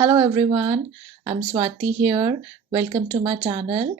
Hello everyone, I am Swati here. Welcome to my channel.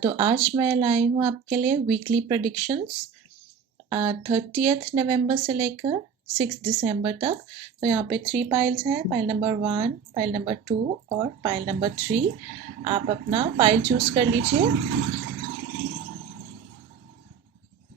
तो आज मैं लाई हूँ आपके लिए वीकली प्रेडिक्शंस 30th नवंबर से लेकर 6 दिसंबर तक। तो यहाँ पे 3 पाइल्स हैं, पाइल नंबर 1, पाइल नंबर 2 और पाइल नंबर 3। आप अपना पाइल चूज कर लीजिए।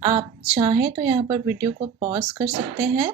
आप चाहें तो यहाँ पर वीडियो को पॉज कर सकते हैं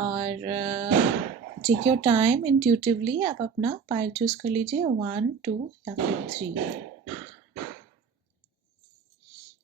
और टेक योर टाइम इंट्यूटिवली आप अपना पाइल चूज कर लीजिए, 1, 2 या फिर 3।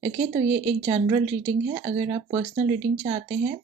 ओके, तो ये एक जनरल रीडिंग है। अगर आप पर्सनल रीडिंग चाहते हैं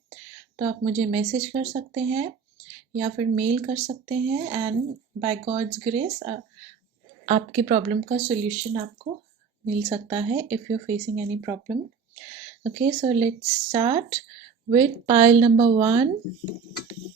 तो आप मुझे मैसेज कर सकते हैं या फिर मेल कर सकते हैं, एंड बाय गॉड्स ग्रेस आपकी प्रॉब्लम का सोल्यूशन आपको मिल सकता है if you are facing any problem. Okay, so let's start with pile number 1।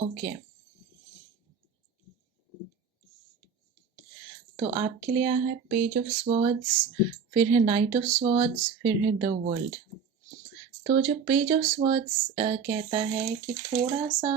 Okay, तो आपके लिए है पेज ऑफ स्वॉर्ड्स, फिर है नाइट ऑफ स्वॉर्ड्स, फिर है द वर्ल्ड। तो जो पेज ऑफ स्वॉर्ड्स कहता है कि थोड़ा सा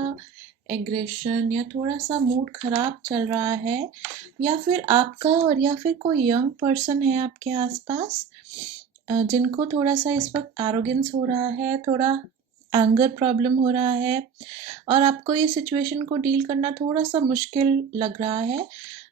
एग्रेशन या थोड़ा सा मूड ख़राब चल रहा है, या फिर आपका और या फिर कोई यंग पर्सन है आपके आसपास जिनको थोड़ा सा इस वक्त एरोगेंस हो रहा है, थोड़ा एंगर प्रॉब्लम हो रहा है और आपको ये सिचुएशन को डील करना थोड़ा सा मुश्किल लग रहा है।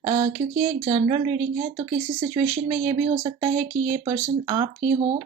क्योंकि एक जनरल रीडिंग है, तो किसी सिचुएशन में ये भी हो सकता है कि ये पर्सन आप ही हो,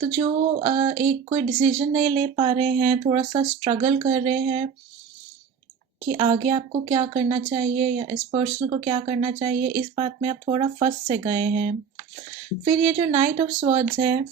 तो जो एक कोई डिसीजन नहीं ले पा रहे हैं, थोड़ा सा स्ट्रगल कर रहे हैं कि आगे आपको क्या करना चाहिए या इस पर्सन को क्या करना चाहिए, इस बात में आप थोड़ा फंस से गए हैं। फिर ये जो नाइट ऑफ स्वॉर्ड्स है,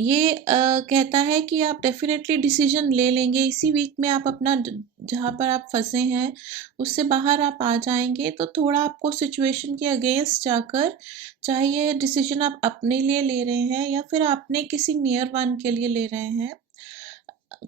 ये कहता है कि आप डेफिनेटली डिसीजन ले लेंगे इसी वीक में। आप अपना जहाँ पर आप फंसे हैं उससे बाहर आप आ जाएंगे। तो थोड़ा आपको सिचुएशन के अगेंस्ट जाकर, चाहे ये डिसीजन आप अपने लिए ले रहे हैं या फिर आपने किसी नियर वन के लिए ले रहे हैं,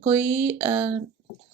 कोई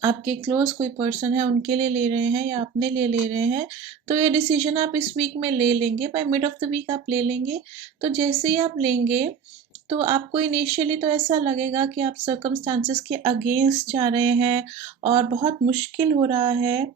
आपके क्लोज कोई पर्सन है उनके लिए ले रहे हैं या अपने लिए ले रहे हैं, तो ये डिसीजन आप इस वीक में ले लेंगे। By mid of the week आप ले लेंगे। तो जैसे ही आप लेंगे तो आपको इनिशियली तो ऐसा लगेगा कि आप सर्कमस्टांसेस के अगेंस्ट जा रहे हैं और बहुत मुश्किल हो रहा है,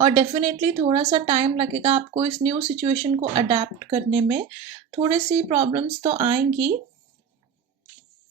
और डेफिनेटली थोड़ा सा टाइम लगेगा आपको इस न्यू सिचुएशन को अडेप्ट करने में। थोड़ी सी प्रॉब्लम्स तो आएंगी,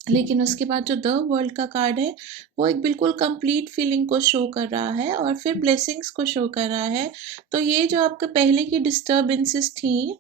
लेकिन उसके बाद जो द वर्ल्ड का कार्ड है वो एक बिल्कुल कंप्लीट फीलिंग को शो कर रहा है और फिर ब्लेसिंग्स को शो कर रहा है। तो ये जो आपके पहले की डिस्टर्बेंसेस थी,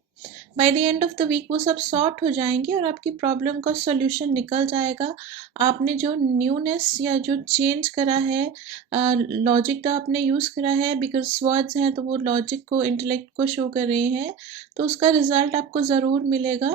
by the end of the week वो सब सॉर्ट हो जाएंगी और आपकी प्रॉब्लम का सॉल्यूशन निकल जाएगा। आपने जो न्यूनेस या जो चेंज करा है, लॉजिक तो आपने यूज़ करा है, बिकॉज स्वर्ड्स हैं तो वो लॉजिक को, इंटेलेक्ट को शो कर रहे हैं, तो उसका रिजल्ट आपको ज़रूर मिलेगा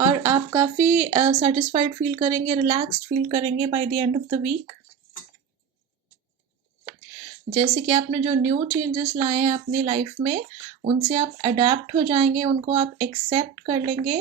और आप काफ़ी सेटिस्फाइड फील करेंगे, रिलैक्स्ड फील करेंगे by the end of the week. जैसे कि आपने जो न्यू चेंजेस लाए हैं अपनी लाइफ में, उनसे आप अडेप्ट हो जाएंगे, उनको आप एक्सेप्ट कर लेंगे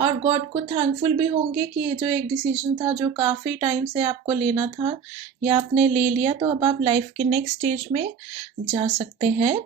और गॉड को थैंकफुल भी होंगे कि ये जो एक डिसीजन था जो काफ़ी टाइम से आपको लेना था, या आपने ले लिया, तो अब आप लाइफ के नेक्स्ट स्टेज में जा सकते हैं।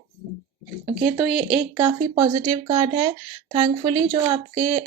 ओके, तो ये एक काफ़ी पॉजिटिव कार्ड है। थैंकफुली जो आपके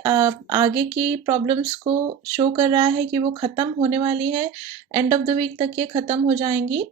आगे की प्रॉब्लम्स को शो कर रहा है कि वो ख़त्म होने वाली है, एंड ऑफ द वीक तक ये ख़त्म हो जाएंगी।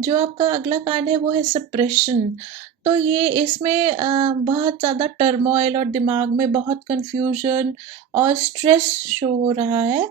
जो आपका अगला कार्ड है वो है सप्रेशन। तो ये इसमें बहुत ज़्यादा टर्मोइल और दिमाग में बहुत कन्फ्यूजन और स्ट्रेस शो हो रहा है।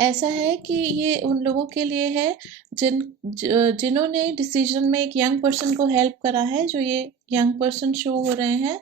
ऐसा है कि ये उन लोगों के लिए है जिन्होंने डिसीजन में एक यंग पर्सन को हेल्प करा है, जो ये यंग पर्सन शो हो रहे हैं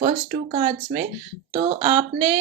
फर्स्ट 2 कार्ड्स में। तो आपने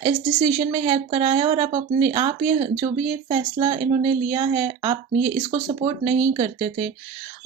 इस डिसीजन में हेल्प करा है और आप ये जो भी ये फैसला इन्होंने लिया है, आप ये इसको सपोर्ट नहीं करते थे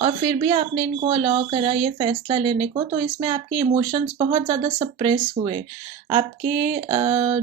और फिर भी आपने इनको अलाउ करा ये फैसला लेने को। तो इसमें आपके इमोशंस बहुत ज़्यादा सप्रेस हुए। आपके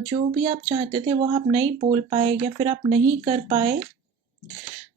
जो भी आप चाहते थे वो आप नहीं बोल पाए या फिर आप नहीं कर पाए।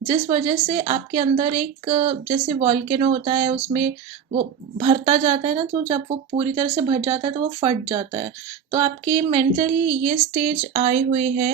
जिस वजह से आपके अंदर एक जैसे वॉल्केनो होता है, उसमें वो भरता जाता है ना, तो जब वो पूरी तरह से भर जाता है तो वो फट जाता है। तो आपकी मेंटली ये स्टेज आई हुई है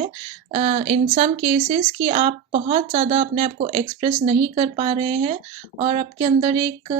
इन सम केसेस कि आप बहुत ज़्यादा अपने आप को एक्सप्रेस नहीं कर पा रहे हैं, और आपके अंदर एक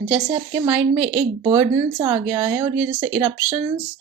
जैसे आपके माइंड में एक बर्डन सा आ गया है, और ये जैसे इरप्शंस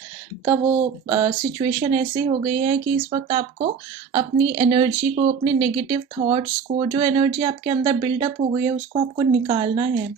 का वो सिचुएशन ऐसी हो गई है कि इस वक्त आपको अपनी एनर्जी को, अपने नेगेटिव थॉट्स को, जो एनर्जी आपके अंदर बिल्डअप हो गई है, उसको आपको निकालना है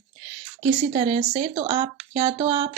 किसी तरह से। तो आप या तो आप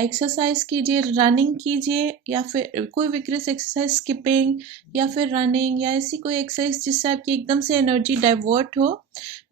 एक्सरसाइज कीजिए, रनिंग कीजिए, या फिर कोई विग्रेस एक्सरसाइज, स्किपिंग या फिर रनिंग, या ऐसी कोई एक्सरसाइज जिससे आपकी एकदम से एनर्जी डाइवर्ट हो,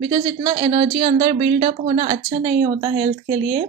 बिकॉज इतना एनर्जी अंदर बिल्डअप होना अच्छा नहीं होता हेल्थ के लिए।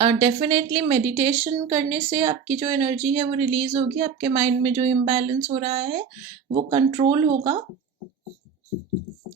डेफिनेटली मेडिटेशन करने से आपकी जो एनर्जी है वो रिलीज होगी, आपके माइंड में जो इम्बैलेंस हो रहा है वो कंट्रोल होगा,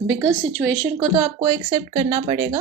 बिकॉज सिचुएशन को तो आपको एक्सेप्ट करना पड़ेगा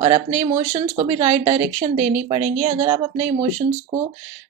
और अपने इमोशंस को भी राइट डायरेक्शन देनी पड़ेंगी। अगर आप अपने इमोशंस को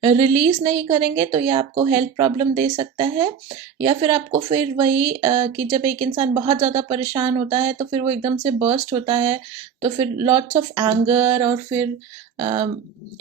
रिलीज नहीं करेंगे तो ये आपको हेल्थ प्रॉब्लम दे सकता है, या फिर आपको फिर वही कि जब एक इंसान बहुत ज़्यादा परेशान होता है तो फिर वो एकदम से बर्स्ट होता है, तो फिर लॉट्स ऑफ एंगर और फिर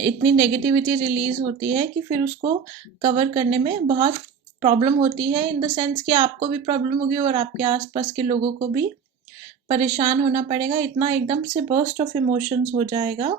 इतनी नेगेटिविटी रिलीज होती है कि फिर उसको कवर करने में बहुत प्रॉब्लम होती है, इन द सेंस कि आपको भी प्रॉब्लम होगी और आपके आसपास के लोगों को भी परेशान होना पड़ेगा, इतना एकदम से बर्स्ट ऑफ इमोशंस हो जाएगा।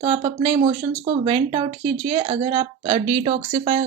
तो आप अपने इमोशंस को वेंट आउट कीजिए। अगर आप डिटॉक्सिफाई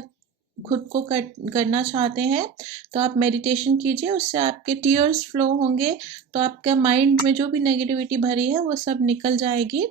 खुद को करना चाहते हैं तो आप मेडिटेशन कीजिए, उससे आपके टीयर्स फ्लो होंगे, तो आपका माइंड में जो भी नेगेटिविटी भरी है वो सब निकल जाएगी।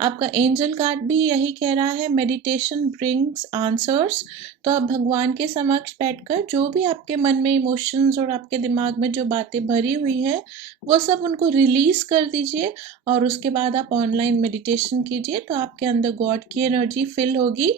आपका एंजल कार्ड भी यही कह रहा है, मेडिटेशन ब्रिंग्स आंसर्स। तो आप भगवान के समक्ष बैठकर जो भी आपके मन में इमोशंस और आपके दिमाग में जो बातें भरी हुई है वो सब उनको रिलीज कर दीजिए, और उसके बाद आप ऑनलाइन मेडिटेशन कीजिए, तो आपके अंदर गॉड की एनर्जी फिल होगी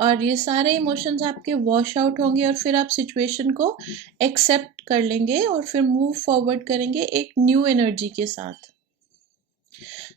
और ये सारे इमोशंस आपके वॉश आउट होंगे, और फिर आप सिचुएशन को एक्सेप्ट कर लेंगे और फिर मूव फॉरवर्ड करेंगे एक न्यू एनर्जी के साथ।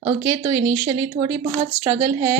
ओके, तो इनिशियली थोड़ी बहुत स्ट्रगल है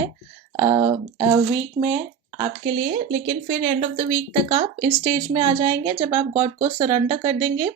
वीक में आपके लिए, लेकिन फिर एंड ऑफ द वीक तक आप इस स्टेज में आ जाएंगे जब आप गॉड को सरेंडर कर देंगे,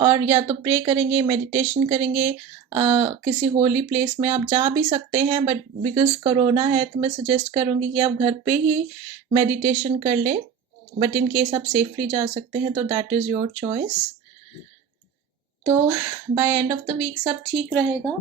और या तो प्रे करेंगे, मेडिटेशन करेंगे, किसी होली प्लेस में आप जा भी सकते हैं, बट बिकॉज कोरोना है तो मैं सजेस्ट करूँगी कि आप घर पे ही मेडिटेशन कर लें, बट इन केस आप सेफली जा सकते हैं तो दैट इज़ योर चॉइस। तो by end of the week सब ठीक रहेगा।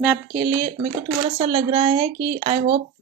मैं आपके लिए, मेरे को थोड़ा सा लग रहा है कि आई होप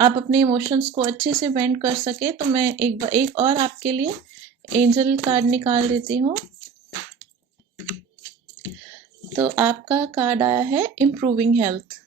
आप अपने इमोशंस को अच्छे से वेंट कर सके, तो मैं एक और आपके लिए एंजल कार्ड निकाल देती हूँ। तो आपका कार्ड आया है इम्प्रूविंग हेल्थ।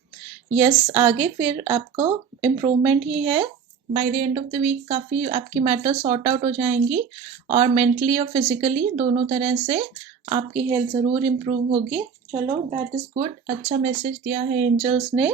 यस, आगे फिर आपको इम्प्रूवमेंट ही है। By the end of the week काफ़ी आपकी मैटर सॉर्ट आउट हो जाएंगी, और मेंटली और फिजिकली दोनों तरह से आपकी हेल्थ ज़रूर इम्प्रूव होगी। चलो, दैट इज़ गुड, अच्छा मैसेज दिया है एंजल्स ने।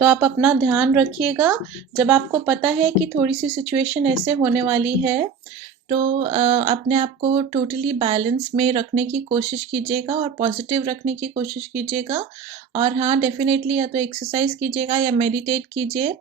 तो आप अपना ध्यान रखिएगा। जब आपको पता है कि थोड़ी सी सिचुएशन ऐसे होने वाली है तो अपने आप को टोटली बैलेंस में रखने की कोशिश कीजिएगा और पॉजिटिव रखने की कोशिश कीजिएगा। और हाँ, डेफिनेटली या तो एक्सरसाइज कीजिएगा या मेडिटेट कीजिए,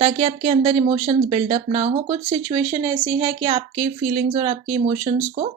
ताकि आपके अंदर इमोशंस बिल्डअप ना हो। कुछ सिचुएशन ऐसी है कि आपकी फीलिंग्स और आपकी इमोशंस को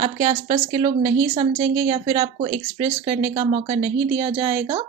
आपके आसपास के लोग नहीं समझेंगे, या फिर आपको एक्सप्रेस करने का मौका नहीं दिया जाएगा।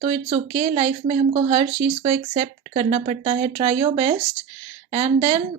तो इट्स ओके, लाइफ में हमको हर चीज़ को एक्सेप्ट करना पड़ता है। Try your best and then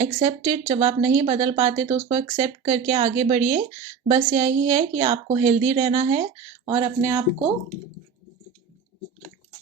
accept it. जब आप नहीं बदल पाते तो उसको एक्सेप्ट करके आगे बढ़िए। बस यही है कि आपको हेल्दी रहना है, और अपने आप को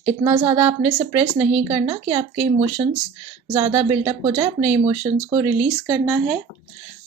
इतना ज़्यादा आपने सप्रेस नहीं करना कि आपके इमोशंस ज़्यादा बिल्डअप हो जाए। अपने इमोशंस को रिलीज करना है।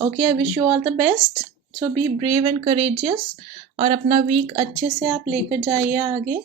Okay, I wish you all the best. So be brave and courageous, और अपना वीक अच्छे से आप लेकर जाइए आगे।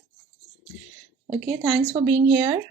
Okay, thanks for being here.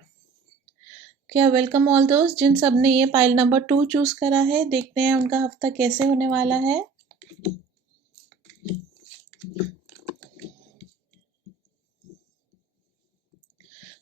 क्या वेलकम ऑल दोस्त जिन सब ने ये पाइल नंबर 2 चूज करा है। देखते हैं उनका हफ्ता कैसे होने वाला है।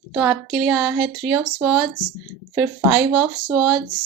तो आपके लिए आया है 3 ऑफ स्वॉर्ड्स, फिर 5 ऑफ स्वॉर्ड्स,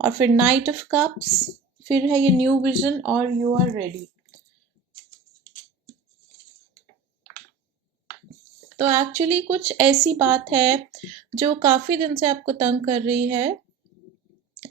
और फिर नाइट ऑफ कप्स, फिर है ये न्यू विजन और यू आर रेडी। तो एक्चुअली कुछ ऐसी बात है जो काफ़ी दिन से आपको तंग कर रही है।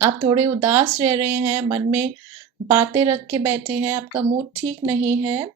आप थोड़े उदास रह रहे हैं, मन में बातें रख के बैठे हैं, आपका मूड ठीक नहीं है,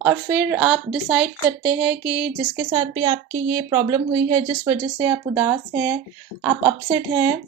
और फिर आप डिसाइड करते हैं कि जिसके साथ भी आपकी ये प्रॉब्लम हुई है, जिस वजह से आप उदास हैं, आप अपसेट हैं,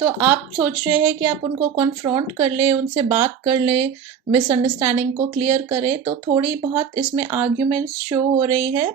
तो आप सोच रहे हैं कि आप उनको कॉन्फ्रॉन्ट कर लें, उनसे बात कर लें, मिसअंडरस्टैंडिंग को क्लियर करें। तो थोड़ी बहुत इसमें आर्ग्यूमेंट्स शो हो रही है,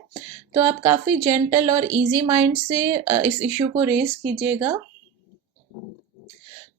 तो आप काफ़ी जेंटल और इजी माइंड से इस इशू को रेस कीजिएगा।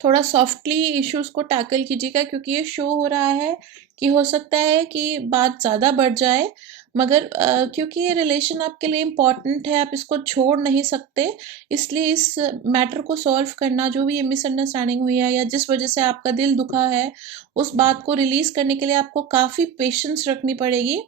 थोड़ा सॉफ्टली इश्यूज को टैकल कीजिएगा, क्योंकि ये शो हो रहा है कि हो सकता है कि बात ज़्यादा बढ़ जाए, मगर क्योंकि ये रिलेशन आपके लिए इम्पॉर्टेंट है, आप इसको छोड़ नहीं सकते, इसलिए इस मैटर को सॉल्व करना, जो भी ये मिसअंडरस्टैंडिंग हुई है या जिस वजह से आपका दिल दुखा है, उस बात को रिलीज करने के लिए आपको काफ़ी पेशेंस रखनी पड़ेगी।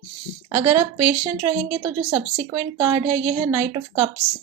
अगर आप पेशेंट रहेंगे तो जो सब्सिक्वेंट कार्ड है ये है नाइट ऑफ कप्स।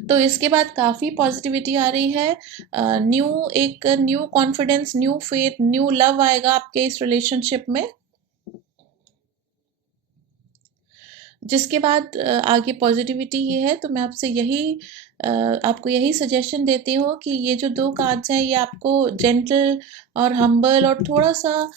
तो इसके बाद काफ़ी पॉजिटिविटी आ रही है, एक new confidence, new faith, new love आएगा आपके इस रिलेशनशिप में। जिसके बाद आगे पॉजिटिविटी ये है, तो मैं आपको यही सजेशन देती हूँ कि ये जो 2 कार्ड्स हैं ये आपको जेंटल और हम्बल और थोड़ा-सा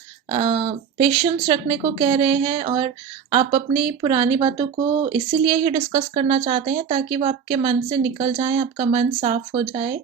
पेशेंस रखने को कह रहे हैं, और आप अपनी पुरानी बातों को इसीलिए ही डिस्कस करना चाहते हैं ताकि वो आपके मन से निकल जाएँ, आपका मन साफ हो जाए।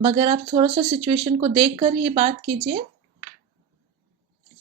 मगर आप थोड़ा-सा सिचुएशन को देखकर ही बात कीजिए।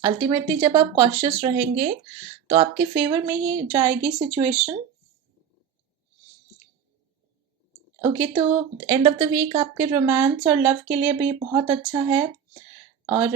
अल्टीमेटली जब आप कॉशियस रहेंगे तो आपके फेवर में ही जाएगी सिचुएशन। ओके, तो एंड ऑफ द वीक आपके रोमांस और लव के लिए भी बहुत अच्छा है। और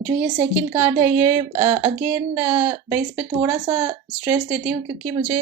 जो ये सेकंड कार्ड है ये अगेन मैं इस पे थोड़ा सा स्ट्रेस देती हूँ, क्योंकि मुझे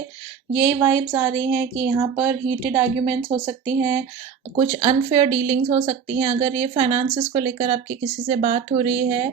ये वाइब्स आ रही हैं कि यहाँ पर हीटेड आर्ग्यूमेंट्स हो सकती हैं, कुछ अनफेयर डीलिंग्स हो सकती हैं। अगर ये फाइनेंसेस को लेकर आपकी किसी से बात हो रही है,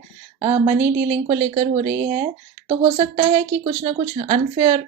मनी डीलिंग को लेकर हो रही है, तो हो सकता है कि कुछ ना कुछ अनफेयर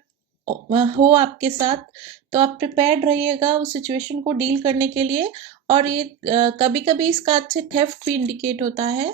हो आपके साथ। तो आप प्रिपेयर्ड रहिएगा उस सिचुएशन को डील करने के लिए। और ये कभी कभी इस कार्ड से थेफ्ट भी इंडिकेट होता है,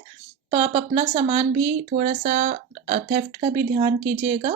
तो आप अपना सामान भी थोड़ा-सा थेफ्ट का भी ध्यान कीजिएगा।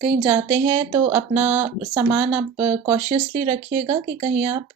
कहीं जाते हैं तो अपना सामान आप कॉशियसली रखिएगा कि कहीं आप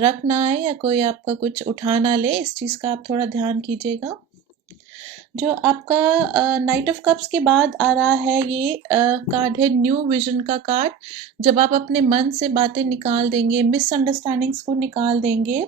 रख ना आए या कोई आपका कुछ उठा ना ले, इस चीज़ का आप थोड़ा ध्यान कीजिएगा। जो आपका नाइट ऑफ कप्स के बाद आ रहा है ये कार्ड है न्यू विज़न का कार्ड। जब आप अपने मन से बातें निकाल देंगे, मिसअंडरस्टैंडिंग्स को निकाल देंगे,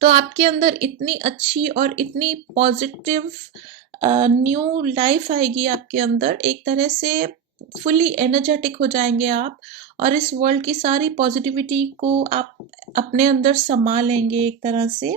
तो आपके अंदर इतनी अच्छी और इतनी पॉजिटिव न्यू लाइफ आएगी आपके अंदर, एक तरह से फुली एनर्जेटिक हो जाएंगे आप, और इस वर्ल्ड की सारी पॉजिटिविटी को आप अपने अंदर समा लेंगे एक तरह से।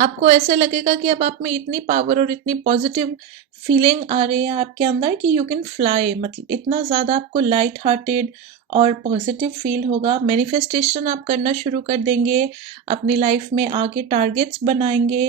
आपको ऐसे लगेगा कि अब आप में इतनी पावर और इतनी पॉजिटिव फीलिंग आ रही है आपके अंदर कि यू कैन फ्लाई, मतलब इतना ज़्यादा आपको लाइट हार्टेड और पॉजिटिव फील होगा। मैनिफेस्टेशन आप करना शुरू कर देंगे, अपनी लाइफ में आगे टारगेट्स बनाएंगे।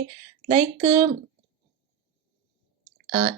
लाइक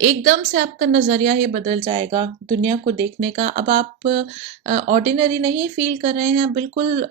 एकदम से आपका नज़रिया ही बदल जाएगा दुनिया को देखने का। अब आप ऑर्डिनरी नहीं फील कर रहे हैं, बिल्कुल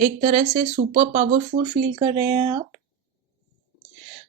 एक तरह से सुपर पावरफुल फील कर रहे हैं आप।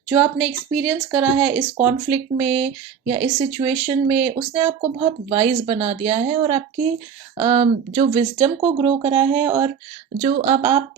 जो आपने एक्सपीरियंस करा है इस कॉन्फ्लिक्ट में या इस सिचुएशन में, उसने आपको बहुत वाइज बना दिया है, और आपकी जो विजडम को ग्रो करा है, और जो अब आप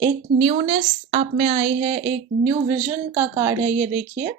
एक न्यूनेस आप में आई है, एक न्यू विजन का कार्ड है ये, देखिए।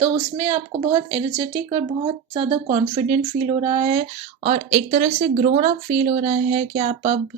तो उसमें आपको बहुत एनर्जेटिक और बहुत ज़्यादा कॉन्फिडेंट फील हो रहा है, और एक तरह से ग्रोन अप फील हो रहा है कि आप अब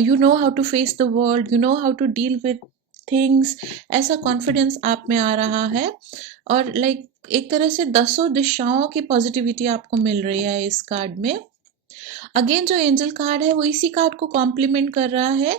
you know how to face the world, you know how to deal with things. ऐसा कॉन्फिडेंस आप में आ रहा है, और लाइक एक तरह से 10 दिशाओं की पॉजिटिविटी आपको मिल रही है इस कार्ड में। अगेन जो एंजल कार्ड है वो इसी कार्ड को कॉम्प्लीमेंट कर रहा है।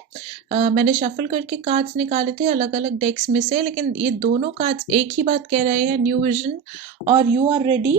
मैंने शफल करके कार्ड्स निकाले थे अलग अलग डेक्स में से, लेकिन ये दोनों कार्ड्स एक ही बात कह रहे हैं, न्यू विजन और you are ready.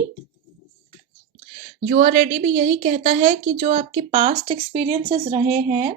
You are ready भी यही कहता है कि जो आपके पास्ट एक्सपीरियंसेस रहे हैं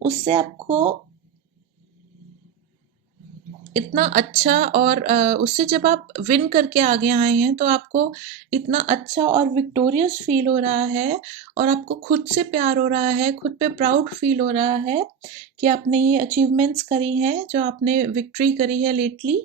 उससे आपको इतना अच्छा, और उससे जब आप विन करके आगे आए हैं तो आपको इतना अच्छा और विक्टोरियस फील हो रहा है, और आपको खुद से प्यार हो रहा है, खुद पे प्राउड फील हो रहा है कि आपने ये अचीवमेंट्स करी हैं, जो आपने विक्ट्री करी है लेटली।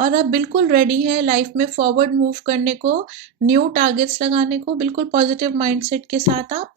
और आप बिल्कुल रेडी हैं लाइफ में फॉरवर्ड मूव करने को, न्यू टारगेट्स लगाने को। बिल्कुल पॉजिटिव माइंडसेट के साथ आप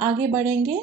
आगे बढ़ेंगे।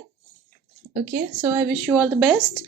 Okay, so I wish you all the best.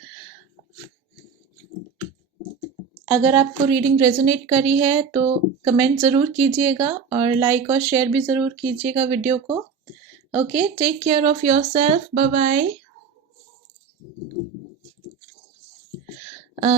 अगर आपको रीडिंग रेजोनेट करी है तो कमेंट ज़रूर कीजिएगा और लाइक और शेयर भी ज़रूर कीजिएगा वीडियो को। Okay, take care of yourself, bye bye.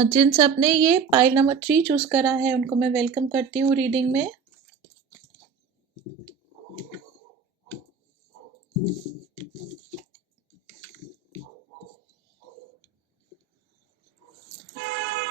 जिन सब ने ये पाइल नंबर 3 चूज़ करा है उनको मैं वेलकम करती हूँ रीडिंग में।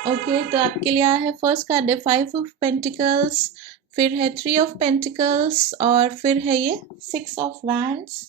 ओके, तो आपके लिए आया है फर्स्ट कार्ड है 5 ऑफ पेंटिकल्स, फिर है 3 ऑफ पेंटिकल्स और फिर है ये 6 ऑफ वैंड्स।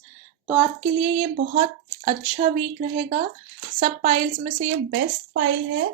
तो आपके लिए ये बहुत अच्छा वीक रहेगा। सब पाइल्स में से ये बेस्ट पाइल है।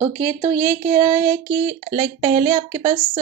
ओके, तो ये कह रहा है कि लाइक पहले आपके पास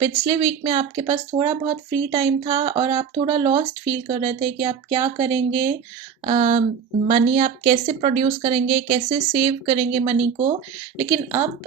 पिछले वीक में आपके पास थोड़ा बहुत फ्री टाइम था और आप थोड़ा लॉस्ट फील कर रहे थे कि आप क्या करेंगे, मनी आप कैसे प्रोड्यूस करेंगे, कैसे सेव करेंगे मनी को। लेकिन अब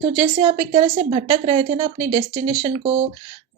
तो जैसे आप एक तरह से भटक रहे थे ना अपनी डेस्टिनेशन को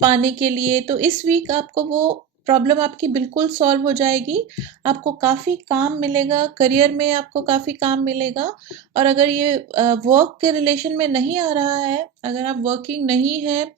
पाने के लिए, तो इस वीक आपको वो प्रॉब्लम आपकी बिल्कुल सॉल्व हो जाएगी। आपको काफ़ी काम मिलेगा, करियर में आपको काफ़ी काम मिलेगा। और अगर ये वर्क के रिलेशन में नहीं आ रहा है, अगर आप वर्किंग नहीं है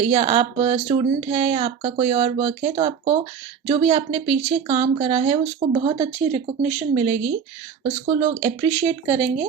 या आप स्टूडेंट हैं या आपका कोई और वर्क है, तो आपको जो भी आपने पीछे काम करा है उसको बहुत अच्छी रिकॉग्निशन मिलेगी, उसको लोग एप्रिशिएट करेंगे।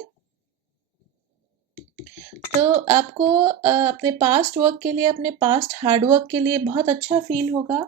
तो आपको अपने पास्ट वर्क के लिए, अपने पास्ट हार्ड वर्क के लिए बहुत अच्छा फील होगा।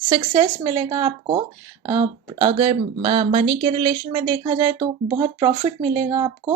सक्सेस मिलेगा आपको। अगर मनी के रिलेशन में देखा जाए तो बहुत प्रॉफिट मिलेगा आपको।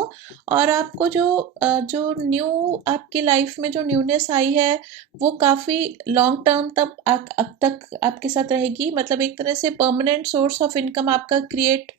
और आपको जो न्यू आपकी लाइफ में जो न्यूनेस आई है वो काफ़ी लॉन्ग टर्म तक आपके साथ रहेगी। मतलब एक तरह से परमानेंट सोर्स ऑफ इनकम आपका क्रिएट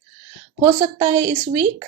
हो सकता है इस वीक।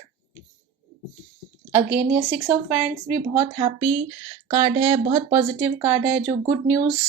अगेन ये 6 ऑफ वैंड्स भी बहुत हैप्पी कार्ड है, बहुत पॉजिटिव कार्ड है, जो गुड न्यूज़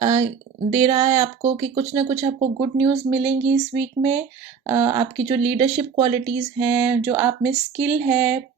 दे रहा है आपको कि कुछ ना कुछ आपको गुड न्यूज़ मिलेंगी इस वीक में। आपकी जो लीडरशिप क्वालिटीज़ हैं, जो आप में स्किल है,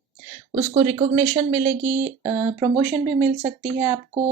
उसको रिकॉग्निशन मिलेगी। प्रमोशन भी मिल सकती है आपको,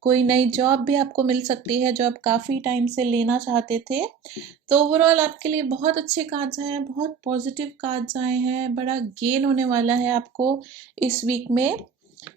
कोई नई जॉब भी आपको मिल सकती है जो आप काफ़ी टाइम से लेना चाहते थे। तो ओवरऑल आपके लिए बहुत अच्छे कार्ड्स हैं, बहुत पॉजिटिव कार्ड्स आए हैं, बड़ा गेन होने वाला है आपको इस वीक में।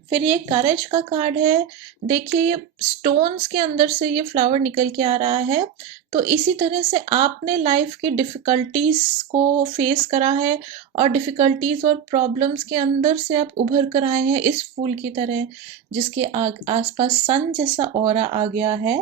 फिर ये करेज का कार्ड है। देखिए ये स्टोन्स के अंदर से ये फ्लावर निकल के आ रहा है। तो इसी तरह से आपने लाइफ की डिफ़िकल्टीज़ को फेस करा है और डिफ़िकल्टीज़ और प्रॉब्लम्स के अंदर से आप उभर कर आए हैं इस फूल की तरह, जिसके आसपास सन जैसा ऑरा आ गया है।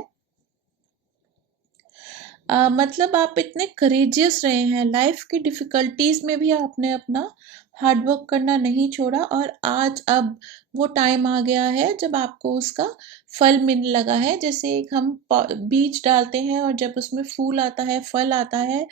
मतलब आप इतने करेजियस रहे हैं, लाइफ की डिफ़िकल्टीज़ में भी आपने अपना हार्ड वर्क करना नहीं छोड़ा और आज अब वो टाइम आ गया है जब आपको उसका फल मिलने लगा है। जैसे एक हम बीज डालते हैं और जब उसमें फूल आता है, फल आता है,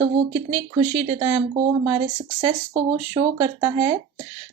तो वो कितनी खुशी देता है हमको, हमारे सक्सेस को वो शो करता है।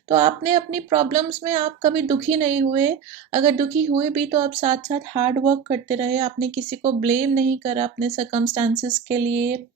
तो आपने अपनी प्रॉब्लम्स में आप कभी दुखी नहीं हुए। अगर दुखी हुए भी तो आप साथ-साथ हार्ड वर्क करते रहे, आपने किसी को ब्लेम नहीं करा अपने सर्कमस्टेंसेस के लिए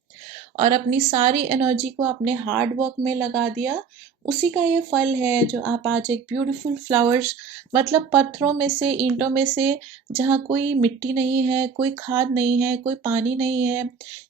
और अपनी सारी एनर्जी को आपने हार्ड वर्क में लगा दिया। उसी का ये फल है जो आप आज एक ब्यूटीफुल फ्लावर्स, मतलब पत्थरों में से, ईंटों में से, जहाँ कोई मिट्टी नहीं है, कोई खाद नहीं है, कोई पानी नहीं है,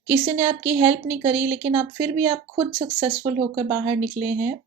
किसी ने आपकी हेल्प नहीं करी, लेकिन आप फिर भी आप खुद सक्सेसफुल होकर बाहर निकले हैं।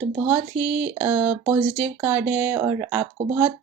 तो बहुत ही पॉजिटिव कार्ड है और आपको बहुत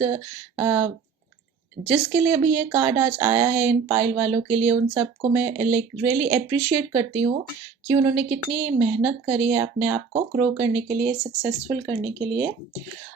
जिसके लिए भी ये कार्ड आज आया है, इन पाइल वालों के लिए, उन सबको मैं लाइक रियली एप्रिशिएट करती हूँ कि उन्होंने कितनी मेहनत करी है अपने आप को ग्रो करने के लिए, सक्सेसफुल करने के लिए।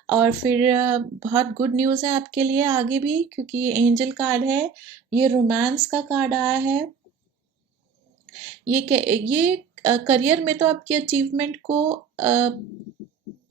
और फिर बहुत गुड न्यूज़ है आपके लिए आगे भी, क्योंकि ये एंजल कार्ड है, ये रोमांस का कार्ड आया है। ये करियर में तो आपकी अचीवमेंट को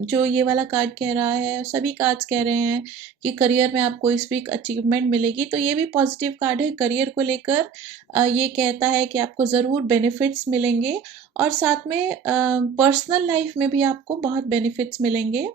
जो ये वाला कार्ड कह रहा है, सभी कार्ड्स कह रहे हैं कि करियर में आपको इस वीक अचीवमेंट मिलेगी। तो ये भी पॉजिटिव कार्ड है करियर को लेकर। ये कहता है कि आपको ज़रूर बेनिफिट्स मिलेंगे और साथ में पर्सनल लाइफ में भी आपको बहुत बेनिफिट्स मिलेंगे।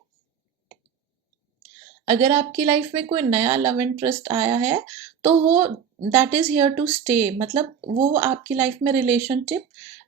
अगर आपकी लाइफ में कोई नया लव इंटरेस्ट आया है तो वो that is here to stay, मतलब वो आपकी लाइफ में रिलेशनशिप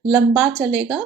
लंबा चलेगा।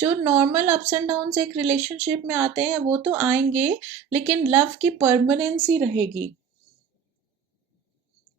जो नॉर्मल अप्स एंड डाउन्स एक रिलेशनशिप में आते हैं वो तो आएंगे, लेकिन लव की परमानेंसी रहेगी।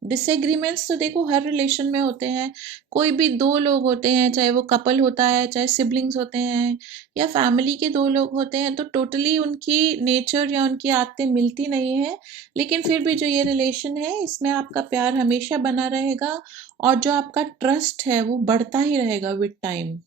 डिसएग्रीमेंट्स तो देखो हर रिलेशन में होते हैं। कोई भी दो लोग होते हैं, चाहे वो कपल होता है, चाहे सिबलिंग्स होते हैं, या फैमिली के दो लोग होते हैं, तो टोटली उनकी नेचर या उनकी आदतें मिलती नहीं है। लेकिन फिर भी जो ये रिलेशन है इसमें आपका प्यार हमेशा बना रहेगा, और जो आपका ट्रस्ट है वो बढ़ता ही रहेगा विद टाइम।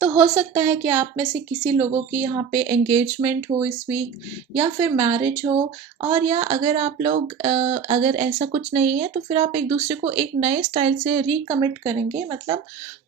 तो हो सकता है कि आप में से किसी लोगों की यहाँ पे एंगेजमेंट हो इस वीक, या फिर मैरिज हो, और या अगर आप लोग अगर ऐसा कुछ नहीं है तो फिर आप एक दूसरे को एक नए स्टाइल से रिकमिट करेंगे, मतलब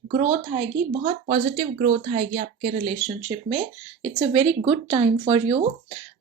ग्रोथ आएगी, बहुत पॉजिटिव ग्रोथ आएगी आपके रिलेशनशिप में। It's a very good time for you.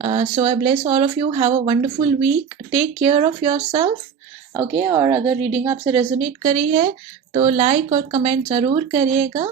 So I bless all of you, have a wonderful week, take care of yourself. Okay, और अगर रीडिंग आपसे रेजोनेट करी है तो लाइक और कमेंट ज़रूर करिएगा।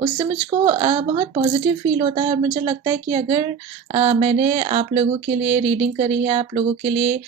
उससे मुझको बहुत पॉजिटिव फील होता है, और मुझे लगता है कि अगर मैंने आप लोगों के लिए रीडिंग करी है, आप लोगों के लिए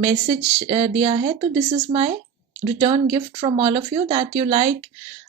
मैसेज दिया है, तो this is my return gift from all of you, that you like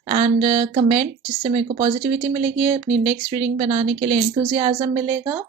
and comment, जिससे मेरे को पॉजिटिविटी मिलेगी, अपनी नेक्स्ट रीडिंग बनाने के लिए एंथुजियाज्म मिलेगा।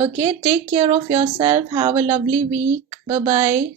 Okay, take care of yourself, have a lovely week, bye bye,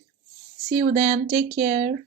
see you then, take care.